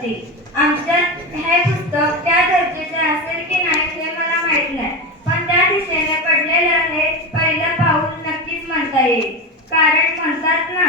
करतील. आमच्या हे पुस्तक त्या दर्जाचे असेल की नाही हे मला माहित नाही, पण त्या दिशेने पडलेलं हे पहिलं पाऊल नक्कीच म्हणता येईल. कारण म्हणतात ना,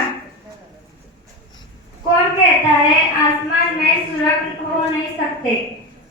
कौन कहता है आसमान में सुरख हो नहीं सकते,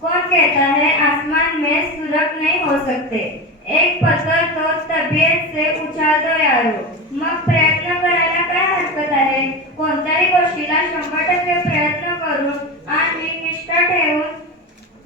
कौन कहता है आसमान में सुरख नहीं हो सकते. एक पत्थर तो तबियत से उछाल दो यारो. मग प्रयत्न करायला काय हरकत आहे. कोणत्याही गोष्टीला 100% प्रयत्न करून आणि निष्ठा ठेवून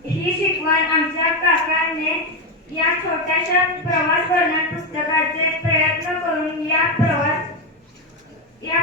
ही शिकवण आमच्या काकांनी या छोट्याशा प्रवास वर्णन पुस्तकाचे प्रयत्न करून या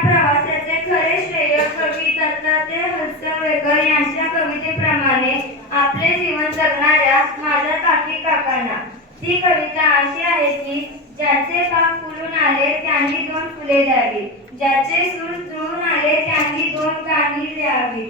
प्रवासाचे खरे श्रेय कवी दत्तात्रय हलसवेकर यांच्या कवितेप्रमाणे आपले जीवन जगणाऱ्या माझ्या काकी काकांना. ती कविता अशी आहे की, ज्याचे पाप फुलून आले त्यांनी 2 फुले द्यावी, ज्याचे सूर जुळून आले त्यांनी 2 गाणी द्यावी,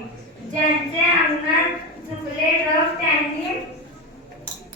ज्यांचे अंगणात झुकले ढग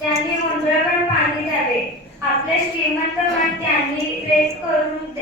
त्यांनी मुंबळभर पाणी द्यावे, आपले श्रीमंत मन त्यांनी रेस करून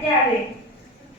द्यावे,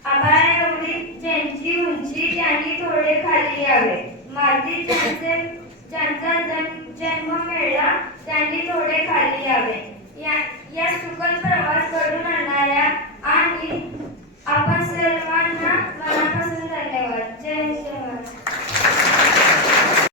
आभाळा एवढी ज्यांची उंची त्यांनी थोडे खाली यावे, मातीत ज्यांचा जन्म मिळाला त्यांनी थोडे खाली यावे.